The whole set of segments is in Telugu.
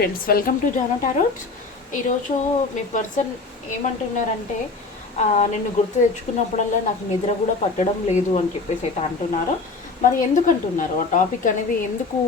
Friends, welcome to Jano tarots. ఈరోజు మీ పర్సన్ ఏమంటున్నారంటే నిన్ను గుర్తు తెచ్చుకున్నప్పుడల్లా నాకు నిద్ర కూడా పట్టడం లేదు అని చెప్పేసి అయితే అంటున్నారు. మరి ఎందుకు అంటున్నారు? ఆ టాపిక్ అనేది ఎందుకు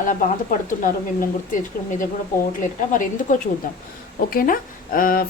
అలా బాధపడుతున్నారు? మిమ్మల్ని గుర్తు తెచ్చుకున్న నిద్ర కూడా పోవట్లేదట. మరి ఎందుకో చూద్దాం, ఓకేనా?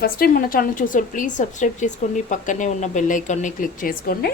ఫస్ట్ టైం మన ఛానల్ చూసారు, ప్లీజ్ సబ్స్క్రైబ్ చేసుకోండి. పక్కనే ఉన్న బెల్ ఐకాన్ని క్లిక్ చేసుకోండి.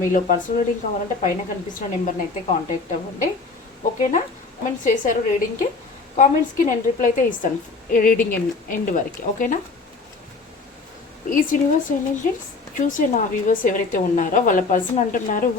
మీలో పర్సనల్ రీడింగ్ కావాలంటే పైన కనిపిస్తున్న నెంబర్ని అయితే కాంటాక్ట్ అవ్వండి, ఓకేనా? కామెంట్స్ చేశారు రీడింగ్కి, కామెంట్స్కి నేను రిప్లై అయితే ఇస్తాను రీడింగ్ ఎండ్ వరకు, ఓకేనా? ఈ యూనివర్స్ ఎనర్జీస్ చూసే నా వ్యూవర్స్ ఎవరైతే ఉన్నారో వాళ్ళ పర్సన్ అంటున్నారు,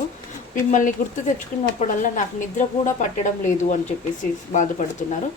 మిమ్మల్ని గుర్తు తెచ్చుకున్నప్పుడల్లా నాకు నిద్ర కూడా పట్టడం లేదు అని చెప్పేసి బాధపడుతున్నారు.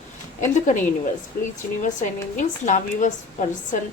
ఎందుకని యూనివర్స్? ప్లీజ్ యూనివర్స్ ఎనర్జీస్ నా వ్యూవర్స్ పర్సన్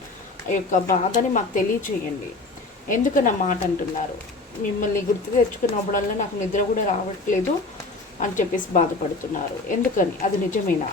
యొక్క బాధని మాకు తెలియచేయండి. ఎందుకని ఆ మాట అంటున్నారు? మిమ్మల్ని గుర్తు తెచ్చుకున్నప్పుడల్లా నాకు నిద్ర కూడా రావట్లేదు అని చెప్పేసి బాధపడుతున్నారు. ఎందుకని? అది నిజమేనా?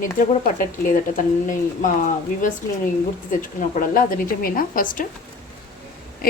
నిద్ర కూడా పట్టట్లేదట తనని మా వ్యూవర్స్ని గుర్తు తెచ్చుకున్నప్పుడల్లా, అది నిజమేనా? ఫస్ట్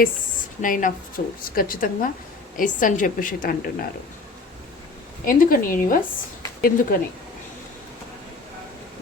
ఎస్, 9 ఆఫ్ సోర్స్, ఖచ్చితంగా ఎస్ అని చెప్పేసి అయితే అంటున్నారు. ఎందుకని యూనివర్స్? ఎందుకని?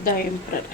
The emperor.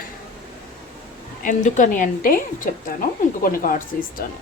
ఎందుకని అంటే చెప్తాను, ఇంక కొన్ని కార్డ్స్ ఇస్తాను.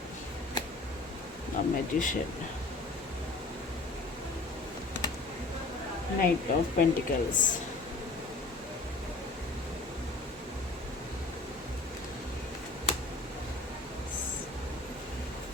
Magician, knight of pentacles,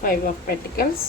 Five of Pentacles,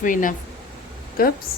Queen of Cups,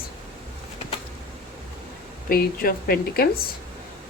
Page of Pentacles.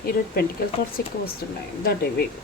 ఈరోజు పెంటికల్ కార్డ్స్ ఎక్కువ వస్తున్నాయి. The devil,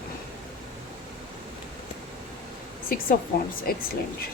6 of Wands, excellent.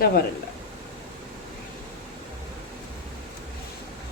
The world.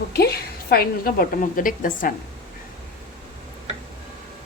Okay, ఫైనల్గా bottom of the deck, the sun.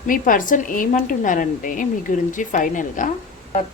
మీ పర్సన్ ఏమంటున్నారంటే మీ గురించి ఫైనల్గా,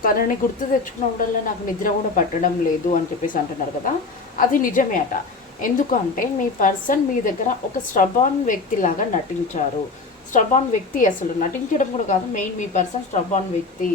తనని గుర్తు తెచ్చుకున్నప్పుడల్లా నాకు నిద్ర కూడా పట్టడం లేదు అని చెప్పేసి అంటున్నారు కదా, అది నిజమే అట. ఎందుకంటే మీ పర్సన్ మీ దగ్గర ఒక స్ట్రబాన్ వ్యక్తిలాగా నటించారు. స్ట్రబాన్ వ్యక్తి, అసలు నటించడం కూడా కాదు, మెయిన్ మీ పర్సన్ స్ట్రబాన్ వ్యక్తి.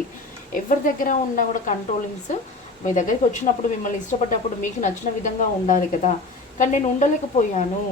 ఎవరి దగ్గర ఉన్నా కూడా కంట్రోలింగ్స్, మీ దగ్గరికి వచ్చినప్పుడు మిమ్మల్ని ఇష్టపడ్డప్పుడు మీకు నచ్చిన విధంగా ఉండాలి కదా. కానీ నేను ఉండలేకపోయాను.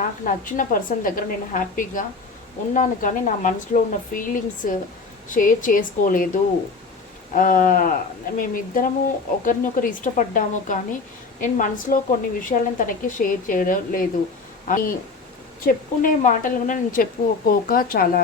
నాకు నచ్చిన పర్సన్ దగ్గర నేను హ్యాపీగా ఉన్నాను, కానీ నా మనసులో ఉన్న ఫీలింగ్స్ షేర్ చేసుకోలేదు. మేమిద్దరము ఒకరినొకరు ఇష్టపడ్డాము, కానీ నేను మనసులో కొన్ని విషయాలను తనకి షేర్ చేయడం లేదు అని చెప్పుకునే మాటలు కూడా నేను చెప్పుకోక చాలా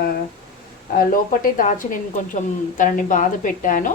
లోపటే దాచి నేను కొంచెం తనని బాధ పెట్టాను.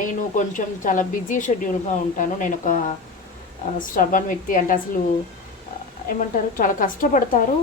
నేను కొంచెం చాలా బిజీ షెడ్యూల్గా ఉంటాను. నేను ఒక స్ట్రబన్ వ్యక్తి, అంటే అసలు ఏమంటారు, చాలా కష్టపడతారు.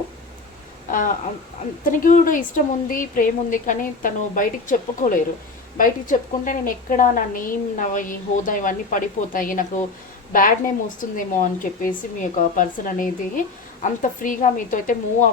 అతనికి కూడా ఇష్టం ఉంది, ప్రేమ ఉంది, కానీ తను బయటికి చెప్పుకోలేరు. బయటికి చెప్పుకుంటే నేను ఎక్కడ నా నేమ్, నా ఈ హోదా ఇవన్నీ పడిపోతాయి, నాకు బ్యాడ్ నేమ్ వస్తుందేమో అని చెప్పేసి మీ యొక్క పర్సన్ అనేది అంత ఫ్రీగా మీతో అయితే మూవ్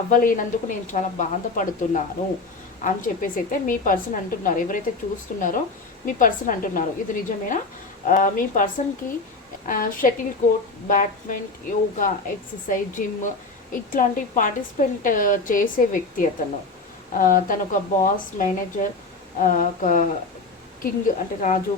అవ్వలేనందుకు నేను చాలా బాధపడుతున్నాను అని చెప్పేసి అయితే మీ పర్సన్ అంటున్నారు. ఎవరైతే చూస్తున్నారో మీ పర్సన్ అంటున్నారు. ఇది నిజమేనా? మీ పర్సన్కి shuttle court, badminton, yoga, exercise, gym ఇట్లాంటి పార్టిసిపేట్ చేసే వ్యక్తి అతను. తను ఒక బాస్, మేనేజర్, ఒక కింగ్ అంటే రాజు,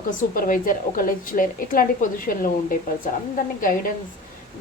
ఒక సూపర్వైజర్, ఒక లెక్చరర్, ఇట్లాంటి పొజిషన్లో ఉండే పర్సన్. అందరినీ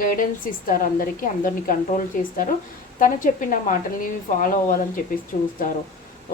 గైడెన్స్ ఇస్తారు, అందరినీ కంట్రోల్ చేస్తారు. తను చెప్పిన మాటల్ని ఫాలో అవ్వాలని చెప్పేసి చూస్తారు,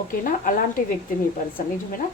ఓకేనా? అలాంటి వ్యక్తి మీ పర్సన్. నిజమేనా?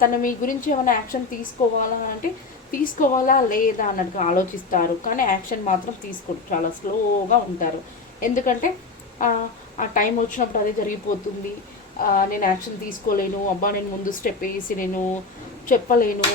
తను మీ గురించి ఏమైనా యాక్షన్ తీసుకోవాలా లేదా అన్నట్టుగా ఆలోచిస్తారు, కానీ యాక్షన్ మాత్రం తీసుకోరు. చాలా స్లోగా ఉంటారు. ఎందుకంటే ఆ టైం వచ్చినప్పుడు అదే జరిగిపోతుంది. నేను యాక్షన్ తీసుకోలేను, అబ్బా నేను ముందు స్టెప్ వేసి నేను చెప్పలేను,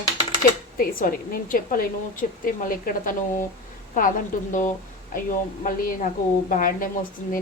చెప్తే మళ్ళీ ఎక్కడ తను కాదంటుందో, అయ్యో మళ్ళీ నాకు బ్యాడ్ నేమ్ వస్తుంది,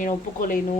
నేను ఒప్పుకోలేను,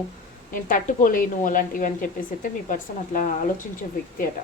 నేను తట్టుకోలేను, అలాంటివి అని చెప్పేసి అయితే మీ పర్సన్ అట్లా ఆలోచించే వ్యక్తి అట.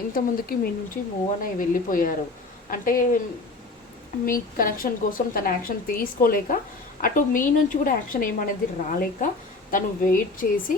ఇంతకుముందుకి మీ నుంచి మూవ్ అని వెళ్ళిపోయారు. అంటే మీ కనెక్షన్ కోసం తన యాక్షన్ తీసుకోలేక, అటు మీ నుంచి కూడా యాక్షన్ ఏమనేది రాలేక తను వెయిట్ చేసి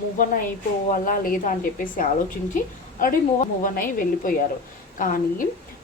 మూవ్ అని అయిపోవాలా లేదా అని చెప్పేసి ఆలోచించి ఆల్రెడీ మూవ్ అని వెళ్ళిపోయారు. కానీ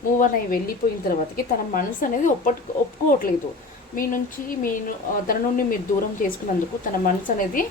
మూవ్ అని వెళ్ళిపోయిన తర్వాతకి తన మనసు అనేది ఒప్పుకోవట్లేదు. తన నుండి మీరు దూరం చేసుకున్నందుకు తన మనసు అనేది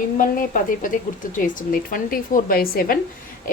మిమ్మల్ని పదే పదే గుర్తు చేస్తుంది. 24/7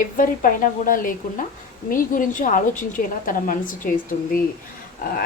ఎవరిపైన కూడా లేకుండా మీ గురించి ఆలోచించేలా తన మనసు చేస్తుంది.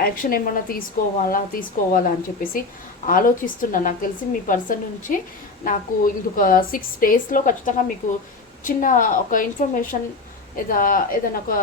యాక్షన్ ఏమైనా తీసుకోవాలా అని చెప్పేసి ఆలోచిస్తున్నా. నాకు తెలిసి మీ పర్సన్ నుంచి నాకు ఇంకొక 6 డేస్లో ఖచ్చితంగా మీకు చిన్న ఒక ఇన్ఫర్మేషన్ ఏదైనా ఒక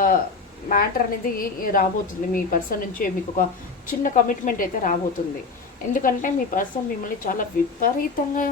మ్యాటర్ అనేది రాబోతుంది. మీ పర్సన్ నుంచి మీకు ఒక చిన్న కమిట్మెంట్ అయితే రాబోతుంది. ఎందుకంటే మీ పర్సన్ మిమ్మల్ని చాలా విపరీతంగా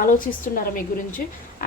ఆలోచిస్తున్నారు మీ గురించి.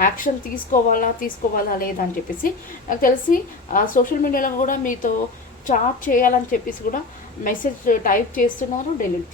యాక్షన్ తీసుకోవాలా లేదా అని చెప్పేసి నాకు తెలిసి సోషల్ మీడియాలో కూడా మీతో చాట్ చేయాలని చెప్పేసి కూడా మెసేజ్ టైప్ చేస్తున్నారు, డిలీట్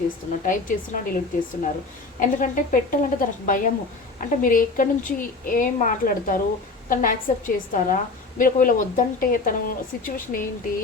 చేస్తున్నారు. ఎందుకంటే పెట్టాలంటే తనకు భయము. అంటే మీరు ఎక్కడి నుంచి ఏం మాట్లాడతారు, తను యాక్సెప్ట్ చేస్తారా, మీరు ఒకవేళ వద్దంటే తన సిచ్యువేషన్ ఏంటి,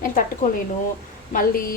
నేను తట్టుకోలేను, మళ్ళీ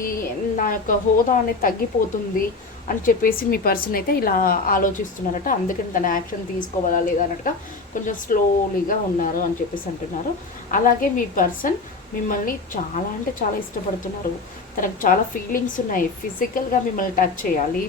నా యొక్క హోదా అనేది తగ్గిపోతుంది అని చెప్పేసి మీ పర్సన్ అయితే ఇలా ఆలోచిస్తున్నారట. అందుకని తన యాక్షన్ తీసుకోవాలా లేదా అన్నట్టుగా కొంచెం స్లోలీగా ఉన్నారు అని చెప్పేసి అంటున్నారు. అలాగే మీ పర్సన్ మిమ్మల్ని చాలా అంటే చాలా ఇష్టపడుతున్నారు. తనకు చాలా ఫీలింగ్స్ ఉన్నాయి. ఫిజికల్గా మిమ్మల్ని టచ్ చేయాలి,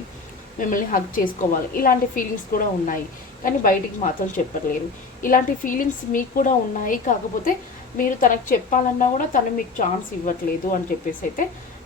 మిమ్మల్ని హగ్ చేసుకోవాలి, ఇలాంటి ఫీలింగ్స్ కూడా ఉన్నాయి. కానీ బయటికి మాత్రం చెప్పలేరు. ఇలాంటి ఫీలింగ్స్ మీకు కూడా ఉన్నాయి. కాకపోతే మీరు తనకు చెప్పాలన్నా కూడా తను మీకు ఛాన్స్ ఇవ్వట్లేదు అని చెప్పేసి అయితే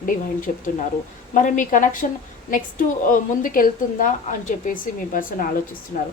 డివైన్ చెప్తున్నారు. మరి మీ కనెక్షన్ నెక్స్ట్ ముందుకెళ్తుందా అని చెప్పేసి మీ పర్సన్ ఆలోచిస్తున్నారు.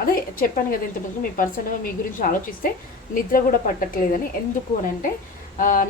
అదే చెప్పాను కదా ఇంతకుముందు, మీ పర్సన్ మీ గురించి ఆలోచిస్తే నిద్ర కూడా పట్టట్లేదని. ఎందుకు అని అంటే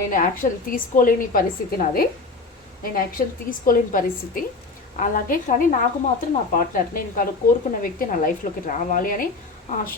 నేను యాక్షన్ తీసుకోలేని పరిస్థితి అలాగే. కానీ నాకు మాత్రం నా పార్ట్నర్, నేను కోరుకున్న వ్యక్తి నా లైఫ్లోకి రావాలి అని ఆశ.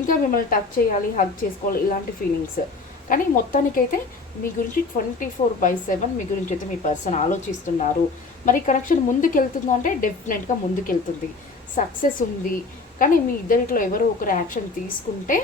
ఇంకా మిమ్మల్ని టచ్ చేయాలి, హగ్ చేసుకోవాలి, ఇలాంటి ఫీలింగ్స్. కానీ మొత్తానికైతే మీ గురించి 24/7 మీ గురించి అయితే మీ పర్సన్ ఆలోచిస్తున్నారు. మరి కనెక్షన్ ముందుకెళ్తుందా అంటే డెఫినెట్గా ముందుకెళ్తుంది, సక్సెస్ ఉంది. కానీ మీ ఇద్దరిలో ఎవరో ఒకరు యాక్షన్ తీసుకుంటే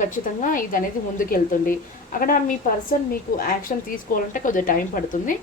ఖచ్చితంగా ఇది అనేది ముందుకెళ్తుంది. అక్కడ మీ పర్సన్ మీకు యాక్షన్ తీసుకోవాలంటే కొద్దిగా టైం పడుతుంది.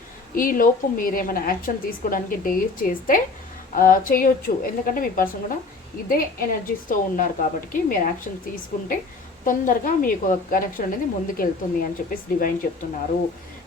ఈ లోపు మీరేమైనా యాక్షన్ తీసుకోవడానికి డేర్ చేస్తే చేయొచ్చు. ఎందుకంటే మీ పర్సన్ కూడా ఇదే ఎనర్జీస్తో ఉన్నారు కాబట్టి మీరు యాక్షన్ తీసుకుంటే తొందరగా మీ యొక్క కనెక్షన్ అనేది ముందుకెళ్తుంది అని చెప్పేసి డివైన్ చెప్తున్నారు.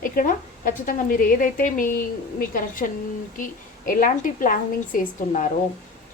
ఇక్కడ ఖచ్చితంగా మీరు ఏదైతే మీ కనెక్షన్కి ఎలాంటి ప్లానింగ్స్ వేస్తున్నారో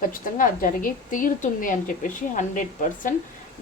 ఖచ్చితంగా అది జరిగి తీరుతుంది అని చెప్పేసి 100%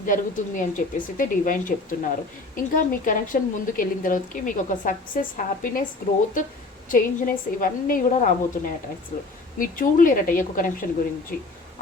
జరుగుతుంది అని చెప్పేసి అయితే డివైన్ చెప్తున్నారు. ఇంకా మీ కనెక్షన్ ముందుకు వెళ్ళిన తర్వాతకి మీకు ఒక సక్సెస్, హ్యాపీనెస్, గ్రోత్, చేంజ్నెస్ ఇవన్నీ కూడా రాబోతున్నాయట. అసలు మీరు చూడలేరట ఈ యొక్క కనెక్షన్ గురించి,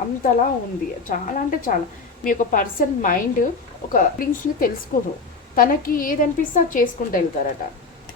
అంతలా ఉంది. చాలా అంటే చాలా మీ యొక్క పర్సన్ మైండ్ ఒక థింగ్స్ని తెలుసుకోరు, తనకి ఏదనిపిస్తే అది చేసుకుంటూ వెళ్తారట.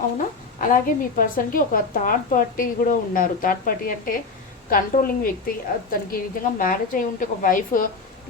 అవునా? అలాగే మీ పర్సన్కి ఒక థర్డ్ పార్టీ కూడా ఉన్నారు. థర్డ్ పార్టీ అంటే కంట్రోలింగ్ వ్యక్తి. తనకి నిజంగా మ్యారేజ్ అయి ఉంటే ఒక వైఫ్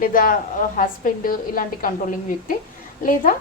లేదా హస్బెండ్ ఇలాంటి కంట్రోలింగ్ వ్యక్తి, లేదా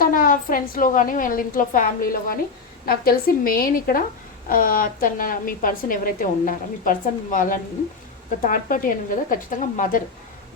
తన ఫ్రెండ్స్లో కానీ వాళ్ళ ఇంట్లో ఫ్యామిలీలో కానీ. నాకు తెలిసి మెయిన్ ఇక్కడ మీ పర్సన్ ఎవరైతే ఉన్నారో మీ పర్సన్ వాళ్ళని ఒక థర్డ్ పార్టీ అని కదా, ఖచ్చితంగా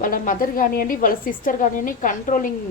వాళ్ళ మదర్ కానివ్వండి, వాళ్ళ సిస్టర్ కానివ్వండి కంట్రోలింగ్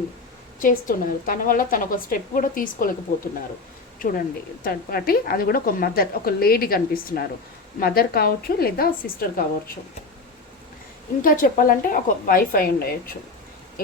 చేస్తున్నారు. తన వల్ల తను ఒక స్టెప్ కూడా తీసుకోలేకపోతున్నారు. చూడండి, థర్డ్ పార్టీ అది కూడా ఒక మదర్, ఒక లేడీ కనిపిస్తున్నారు. మదర్ కావచ్చు లేదా సిస్టర్ కావచ్చు, ఇంకా చెప్పాలంటే ఒక వైఫ్ అయి ఉండవచ్చు.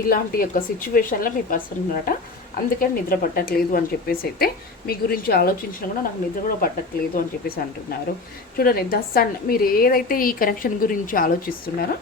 ఇలాంటి యొక్క సిచ్యువేషన్లో మీ పర్సన్ ఉన్నారట. అందుకని నిద్ర పట్టట్లేదు అని చెప్పేసి అయితే మీ గురించి ఆలోచించినా కూడా నాకు నిద్ర కూడా పట్టట్లేదు అని చెప్పేసి అంటున్నారు. చూడండి, ద సన్, మీరు ఏదైతే ఈ కనెక్షన్ గురించి ఆలోచిస్తున్నారో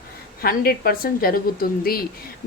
100% జరుగుతుంది.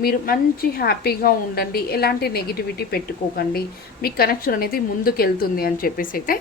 మీరు మంచి హ్యాపీగా ఉండండి, ఎలాంటి నెగిటివిటీ పెట్టుకోకండి, మీ కనెక్షన్ అనేది ముందుకెళ్తుంది అని చెప్పేసి అయితే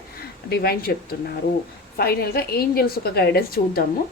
డివైన్ చెప్తున్నారు. ఫైనల్గా ఏంజల్స్ ఒక గైడెన్స్ చూద్దాము.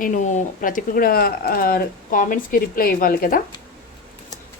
నేను ప్రతి ఒక్కరు కూడా కామెంట్స్కి రిప్లై ఇవ్వాలి కదా.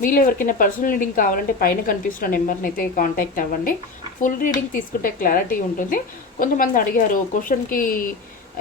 మీలో ఎవరికైనా పర్సనల్ రీడింగ్ కావాలంటే పైన కనిపిస్తున్న నెంబర్ని అయితే కాంటాక్ట్ అవ్వండి. ఫుల్ రీడింగ్ తీసుకుంటే క్లారిటీ ఉంటుంది. కొంతమంది అడిగారు క్వశ్చన్కి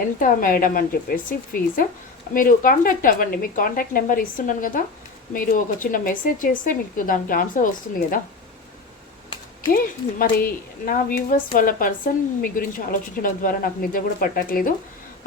ఎంత మేడం అని చెప్పేసి ఫీజు. మీరు కాంటాక్ట్ అవ్వండి, మీకు కాంటాక్ట్ నెంబర్ ఇస్తున్నాను కదా, మీరు ఒక చిన్న మెసేజ్ చేస్తే మీకు దానికి ఆన్సర్ వస్తుంది కదా. ఓకే, మరి నా వ్యూవర్స్ వాళ్ళ పర్సన్ మీ గురించి ఆలోచించడం ద్వారా నాకు నిద్ర కూడా పట్టట్లేదు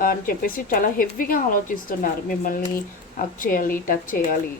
అని చెప్పేసి చాలా హెవీగా ఆలోచిస్తున్నారు. మిమ్మల్ని హక్ చేయాలి, టచ్ చేయాలి,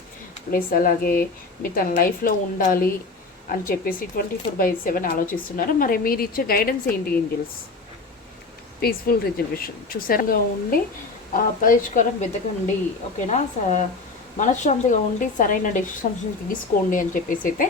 ప్లస్ అలాగే మీ తన లైఫ్లో ఉండాలి అని చెప్పేసి 24/7 ఆలోచిస్తున్నారు. మరి మీరు ఇచ్చే గైడెన్స్ ఏంటి ఏంజల్స్? పీస్ఫుల్ రిజల్యూషన్ చూసారుగా ఉండి పరిష్కారం వెతకండి, ఓకేనా? మనశ్శాంతిగా ఉండి సరైన డెసిషన్స్ని తీసుకోండి అని చెప్పేసి అయితే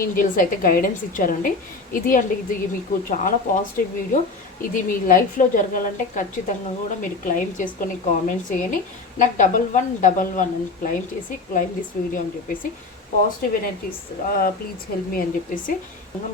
ఏంజల్స్ అయితే గైడెన్స్ ఇచ్చారండి. ఇది మీకు చాలా పాజిటివ్ వీడియో. ఇది మీ లైఫ్లో జరగాలంటే ఖచ్చితంగా కూడా మీరు క్లైమ్ చేసుకొని కామెంట్స్ చేయండి. నాకు 1111 అని క్లైమ్ దిస్ వీడియో అని చెప్పేసి positive energies please help me అని చెప్పేసి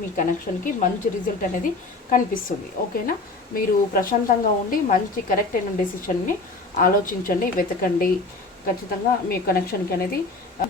మీ కనెక్షన్కి మంచి రిజల్ట్ అనేది కనిపిస్తుంది. ఓకేనా, మీరు ప్రశాంతంగా ఉండి మంచి కరెక్ట్ అయిన డెసిషన్ని ఆలోచించండి, వెతకండి, ఖచ్చితంగా మీ కనెక్షన్కి అనేది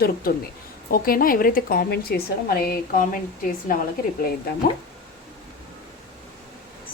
దొరుకుతుంది. ఓకేనా, ఎవరైతే కామెంట్ చేశారో మరి కామెంట్ చేసిన వాళ్ళకి రిప్లై ఇద్దాము.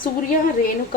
సూర్య రేణుక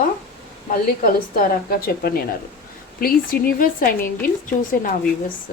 మళ్ళీ కలుస్తారా అక్క చెప్పండి అన్నారు. ప్లీజ్ యూనివర్స్ అండ్ ఏంజిల్స్ చూసే నా వ్యూవర్స్,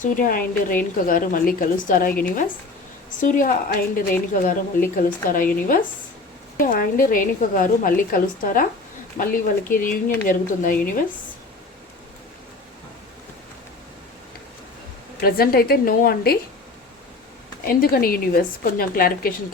సూర్య అండ్ రేణుక గారు మళ్ళీ కలుస్తారా యూనివర్స్? సూర్య అండ్ రేణుక గారు మళ్ళీ కలుస్తారా యూనివర్స్? సూర్య అండ్ రేణుక గారు మళ్ళీ కలుస్తారా? మళ్ళీ వాళ్ళకి రీయూనియన్ జరుగుతుందా యూనివర్స్? ప్రజెంట్ అయితే నో అండి. ఎందుకని యూనివర్స్? కొంచెం క్లారిఫికేషన్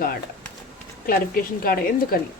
కార్డ్ ఎందుకని?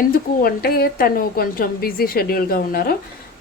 ఎందుకు అంటే తను కొంచెం బిజీ షెడ్యూల్గా ఉన్నారు.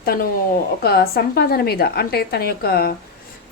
తను ఒక సంపాదన మీద, అంటే తన యొక్క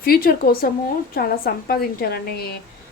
ఫ్యూచర్ కోసము చాలా సంపాదించాలని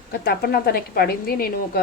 ఒక తపన తనకి పడింది. నేను ఒక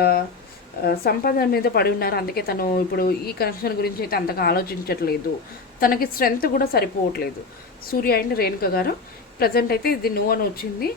సంపాదన మీద పడి ఉన్నారు. అందుకే తను ఇప్పుడు ఈ కనెక్షన్ గురించి అయితే అంతగా ఆలోచించట్లేదు. తనకి స్ట్రెంగ్త్ కూడా సరిపోవట్లేదు. సూర్య అండ్ రేణుక గారు ప్రజెంట్ అయితే ఇది నో అని వచ్చింది.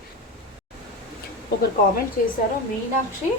ఒకరు కామెంట్ చేశారు, మీనాక్షి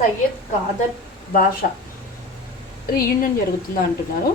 సయ్యద్ కాదర్ బాషా రీయూనియన్ జరుగుతుందా అంటున్నారు.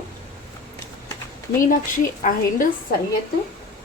మీనాక్షి అండ్ సయ్యద్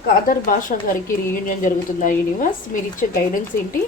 కాదర్ బాషా గారికి రీయూనియన్ జరుగుతుందా యూనివర్స్? మీరు ఇచ్చే గైడెన్స్ ఏంటి?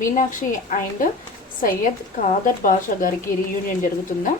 మీనాక్షి అండ్ సయ్యద్ కాదర్ బాషా గారికి రీయూనియన్ జరుగుతుందా?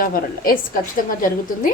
గవర్నర్ ఎస్, ఖచ్చితంగా జరుగుతుంది.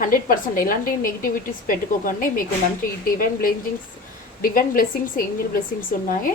100%. ఎలాంటి నెగిటివిటీస్ పెట్టుకోకండి. మీకు మంచి డివైన్ బ్లెస్సింగ్స్ ఏంజల్ బ్లెస్సింగ్స్ ఉన్నాయి.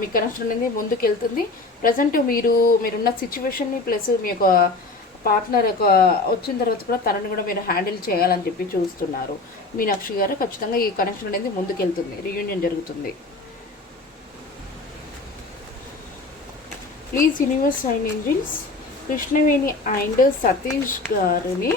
మీ కనెక్షన్ అనేది ముందుకు వెళ్తుంది. ప్రజెంట్ మీరున్న సిచ్యువేషన్ని ప్లస్ మీ యొక్క పార్ట్నర్ యొక్క వచ్చిన తర్వాత కూడా తనని కూడా మీరు హ్యాండిల్ చేయాలని చెప్పి చూస్తున్నారు మీనాక్షి గారు. ఖచ్చితంగా ఈ కనెక్షన్ అనేది ముందుకు వెళ్తుంది, రీయూనియన్ జరుగుతుంది. Please universe and Angeles Krishnaveni and Satish గారిని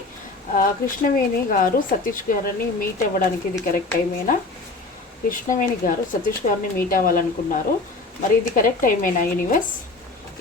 కృష్ణవేణి గారు సతీష్ గారిని మీట్ అవ్వడానికి ఇది కరెక్ట్ టైమేనా? కృష్ణవేణి గారు సతీష్ గారిని మీట్ అవ్వాలనుకున్నారు. మరి ఇది కరెక్ట్ టైమేనా యూనివర్స్?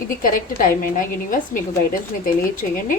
ఇది కరెక్ట్ టైమేనా యూనివర్స్? మీకు గైడెన్స్ని తెలియచేయండి.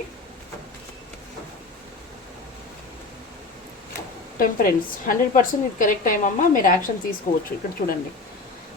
టెంపరెన్స్ 100% ఇది కరెక్ట్ టైం అమ్మా. మీరు యాక్షన్ తీసుకోవచ్చు. ఇక్కడ చూడండి,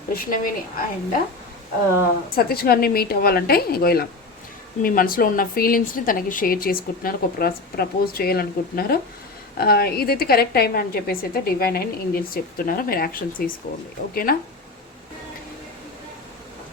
కృష్ణవేణి అండ్ సతీష్ గారిని మీట్ అవ్వాలంటే ఇగో ఇలా మీ మనసులో ఉన్న ఫీలింగ్స్ని తనకి షేర్ చేసుకుంటున్నారు, ఒక ప్రపోజ్ చేయాలనుకుంటున్నారు. ఇదైతే కరెక్ట్ టైం అని చెప్పేసి అయితే డివైన్ అండ్ ఏంజెల్స్ చెప్తున్నారు. మీరు యాక్షన్ తీసుకోండి. ఓకేనా,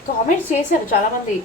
కామెంట్స్ చేశారు చాలామంది,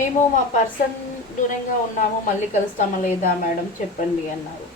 మేము మా పర్సన్ దూరంగా ఉన్నాము, మళ్ళీ కలుస్తామా లేదా మేడం చెప్పండి అన్నారు.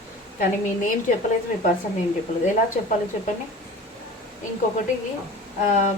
కానీ మీ నేమ్ చెప్పలేదు, మీ పర్సన్ నేమ్ చెప్పలేదు. ఎలా చెప్పాలి చెప్పండి? ఇంకొకటి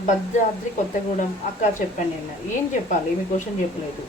భద్రాద్రి కొత్తగూడెం అక్క చెప్పండి అన్నారు. ఏం చెప్పాలి? మీ క్వశ్చన్ చెప్పలేదు.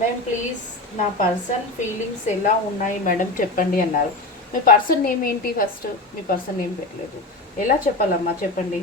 మేము ప్లీజ్ నా పర్సన్ ఫీలింగ్స్ ఎలా ఉన్నాయి మేడం చెప్పండి అన్నారు. మీ పర్సన్ నేమ్ ఏంటి? ఫస్ట్ మీ పర్సన్ నేమ్ పెట్టలేదు. ఎలా చెప్పాలమ్మా చెప్పండి?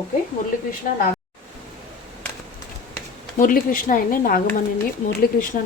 ఓకే, మురళీకృష్ణ అయిన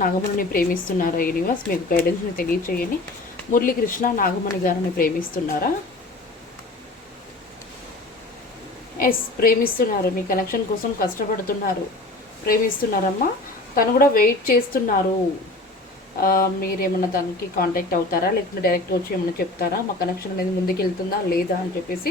నాగమణిని ప్రేమిస్తున్నారా యూనివర్స్? మీకు గైడెన్స్ని తెలియచేయండి. మురళీకృష్ణ నాగమణి గారిని ప్రేమిస్తున్నారా? ఎస్, ప్రేమిస్తున్నారు. మీ కనెక్షన్ కోసం కష్టపడుతున్నారు, ప్రేమిస్తున్నారమ్మా. తను కూడా వెయిట్ చేస్తున్నారు. మీరేమన్నా తనకి కాంటాక్ట్ అవుతారా, లేకపోతే డైరెక్ట్ వచ్చి ఏమన్నా చెప్తారా, మా కనెక్షన్ అనేది ముందుకు వెళ్తుందా లేదా అని చెప్పేసి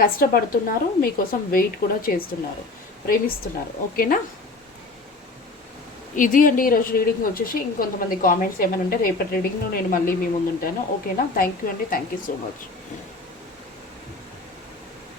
కష్టపడుతున్నారు. మీకోసం వెయిట్ కూడా చేస్తున్నారు, ప్రేమిస్తున్నారు. ఓకేనా, ఇది అండి ఈరోజు రీడింగ్ వచ్చేసి. ఇంకొంతమంది కామెంట్స్ ఏమైనా ఉంటే రేపటి రీడింగ్లో నేను మళ్ళీ మీ ముందు ఉంటాను. ఓకేనా, థ్యాంక్ యూ అండి, థ్యాంక్ యూ సో మచ్.